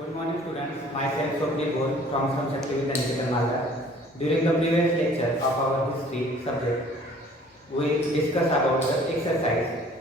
Good morning students, myself Sobhit Gol from Samshakti Vidyaniketan Malda. During the previous lecture of our history subject, we discussed about the exercise.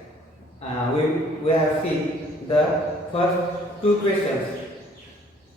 We have seen the first two questions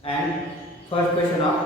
and first question of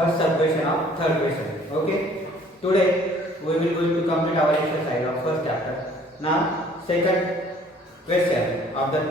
first sub question of third question. Okay. Today we will going to complete our exercise of first chapter. Now second question of the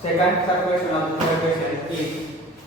second sub question of the third question is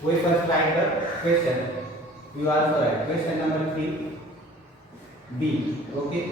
we first write the question. You also write question number 3B. Okay.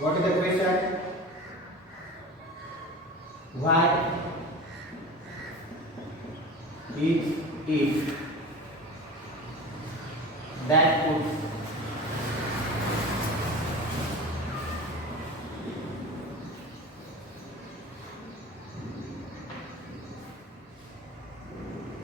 What is the question? Why is it that puts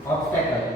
obstacle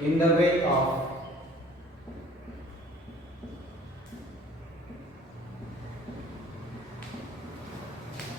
in the way of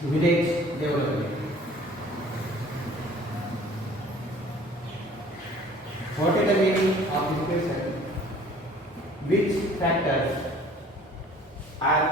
village development? What is the meaning of this question? Which factors are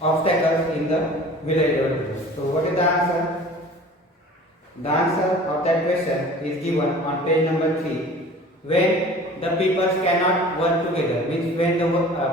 obstacles in the village development? So what is the answer? The answer of that question is given on page number 3. When the peoples cannot work together, means when the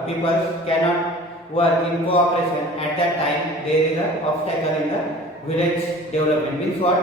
peoples cannot work in cooperation, at that time there is an obstacle in the village development. Means what?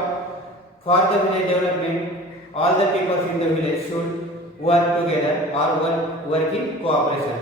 For the village development, all the peoples in the village should work together or work in cooperation.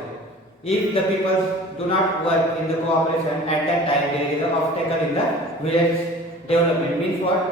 If the peoples do not work in the cooperation, at that time there is an obstacle in the village development. Means what?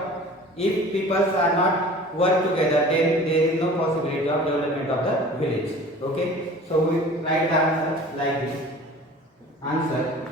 If peoples are not work together, then there is no possibility of development of the village. Okay, so we write the answer like this. Answer: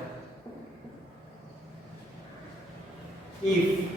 if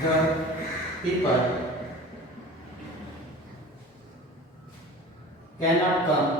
the people cannot come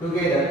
together,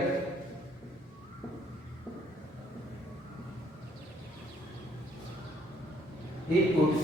it puts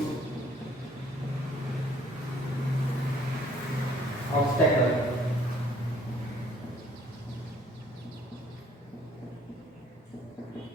obstacle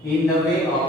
in the way of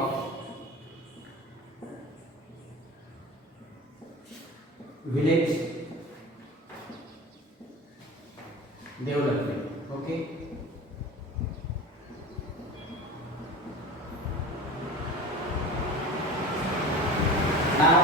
village development. Okay. Now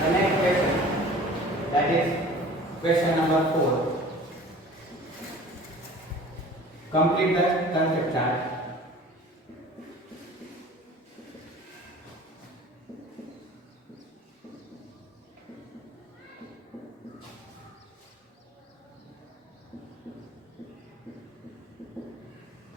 the next question, that is question number 4. Complete the concept chart.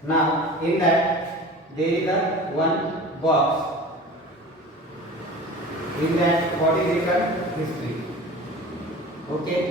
Now in that there is a one box. In that what is written? History. Okay.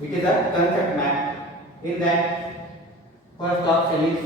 It is a concept map. In that first option is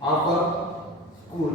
of a school.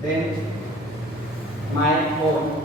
Then my home.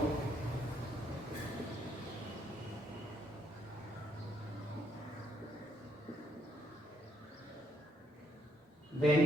Then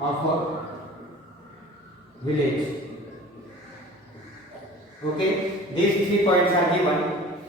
of a village. Okay, these 3 points are given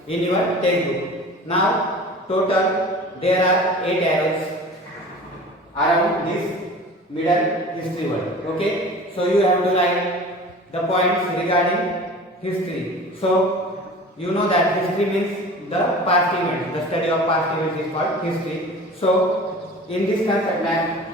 in your textbook. Now total there are 8 arrows around this middle history word. Okay, so you have to write the points regarding history. So you know that history means the past events. The study of past events is called history. So in this concept map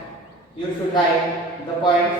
you should write the points,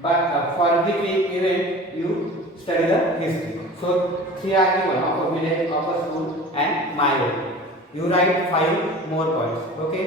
but for which event you study the history. So 3 are given: of a village, of a school, and my home. You write 5 more points. Okay.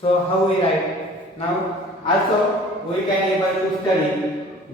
So how we write? Now also we can able to study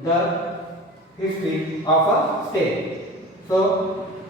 the history of a state. So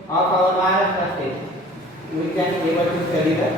of our Maharashtra state, we can able to study the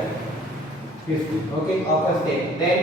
history, okay, of a state. Then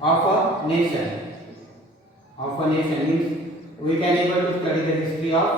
of a nation. Of a nation means we can able to study the history of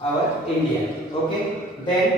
our India. Okay. Then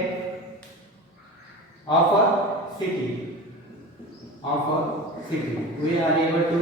of a city. Of a city. We are able to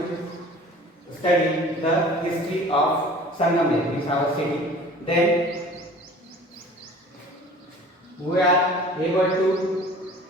study the history of Sangamner, means our city. Then we are able to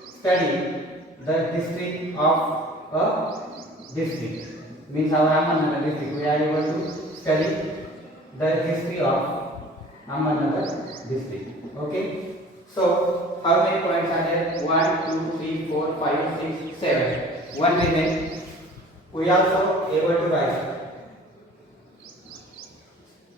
study the history of a district, means our Ahmednagar district. We are able to study the history of Ahmednagar district. Okay. So how many points are there? 1, 2, 3, 4, 5, 6, 7. 1 minute. We also able to write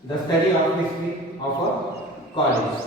the study of history of a college.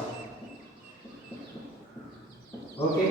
Okay.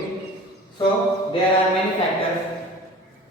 So there are many factors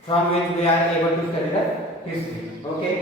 from which we are able to study the history. Okay.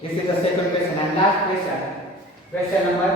This is the second question and last question. Question number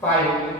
5.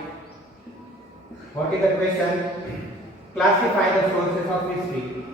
What is the question? Classify the sources of history.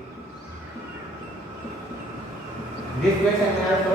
This question we also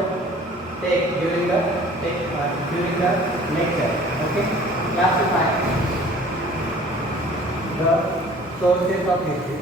take during the lecture. Okay. Classify the sources of history.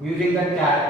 Using the chart.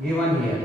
Given here.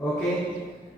Okay.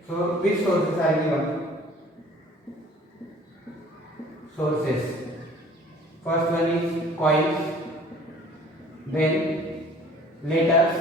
So which sources are given? Sources. First one is coins, then letters,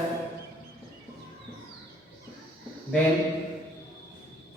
then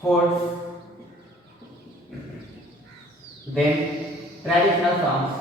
forts, then traditional songs,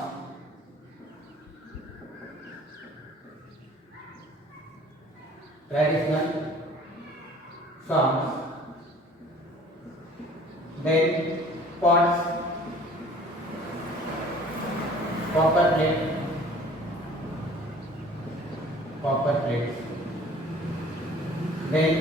then pots, copper plates, then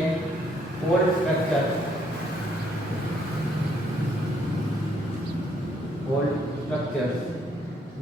old structures,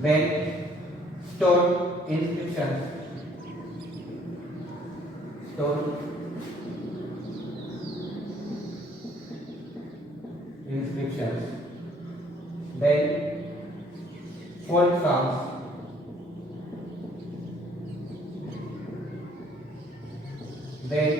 then stone inscriptions, then folk songs, then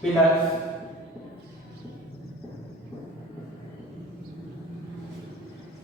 pillars,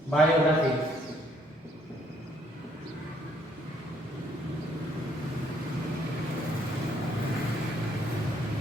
biographies,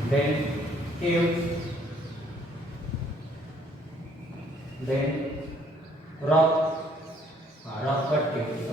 then caves, then rock cut caves,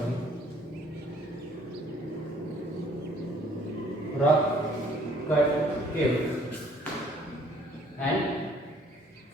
rock cut caves and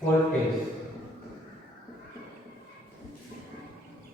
folk caves.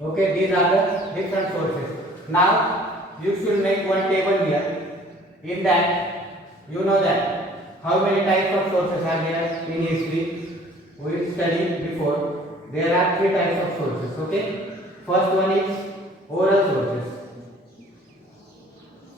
Okay, these are the different sources. Now you should make one table here. In that you know that how many types of sources are there in history. We studied before. There are 3 types of sources. Okay. First one is oral sources.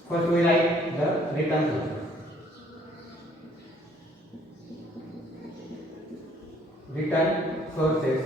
First we write the written sources.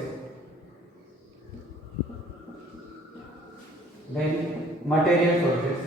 Then material sources.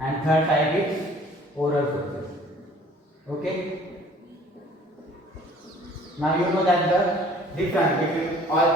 And third type is oral sources. Okay. Now you know that the difference between all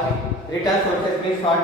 3. Written sources means what?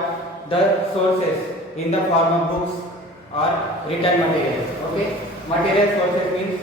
The sources in the form of books or written materials. Okay. Material sources means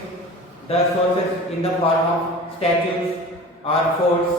the sources in the form of statues or forts,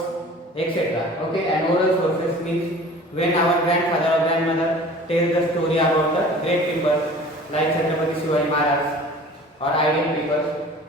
etc. Okay, and oral sources means when our grandfather or grandmother tells the story about the great people like Chhatrapati Shivaji Maharaj or ideal people,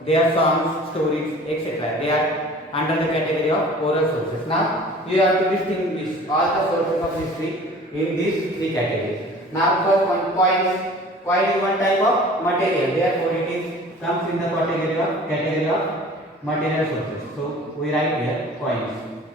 their songs, stories, etc. They are under the category of oral sources. Now you have to distinguish all the sources of history in these three categories. Now first one, coins. Coin is one type of material. Therefore it is comes in the category of material sources. So we write here coins.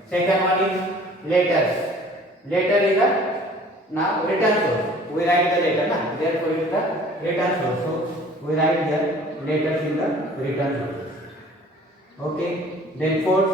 Second one is letters. Letter is a now written source. We write the letter na. Therefore it is the written source. So we write here letters in the written sources. Okay. Then fourth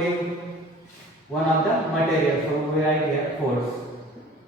is one of the materials. So we write here force.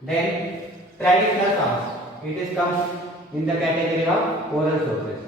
Then traditional songs. It is comes in the category of oral sources.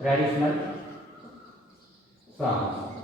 Traditional songs.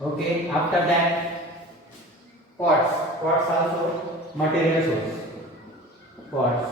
Okay. After that, pots. Pots also material source. Pots.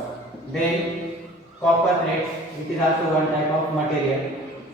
Then copper plates. It is also one type of material.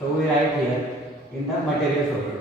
So we write here in the material sources.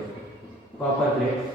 Copper plates.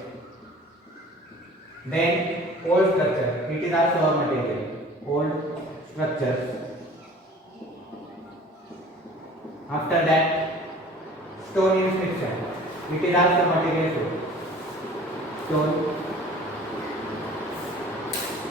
Then old structure. It is also a material. Old structures. After that, stone inscription. It is also material source. Stone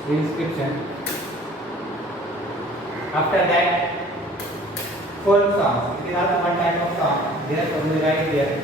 inscription. After that, folk songs. It is also one type of song. Therefore we write here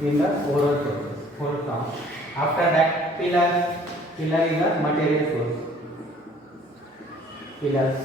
in the oral sources. Folk songs. After that, pillars. Pillar is a material source. Pillars.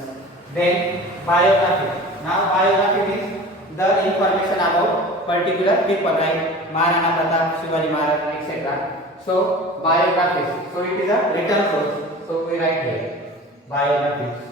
Then biography. Now biography means the information about particular people like Maharana Pratap, Shivaji Maharaj, etc. So biographies. So it is a written source. So we write here biographies.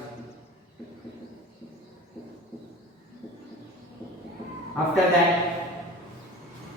After that,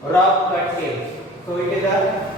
rock cut caves. So it is a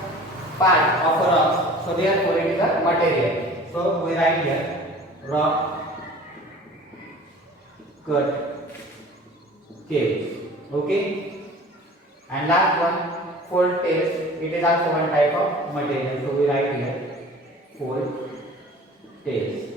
part of a rock. So therefore it is a material. So we write here rock cut caves. Okay. And last one, fold tails. It is also one type of material. So we write here fold tails.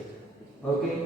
Okay.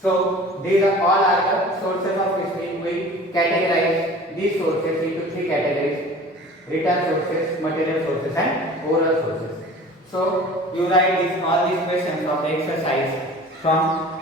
So these are all the sources of history. We categorize these sources into three categories: written sources, material sources, and oral sources. So you write all these questions of the exercise from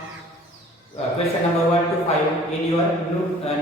question number 1 to 5 in your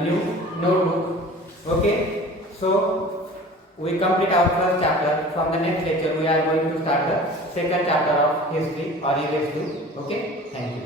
new notebook. Okay. So we complete our first chapter. From the next lecture we are going to start the second chapter of history or EVS 2. Okay. Thank you.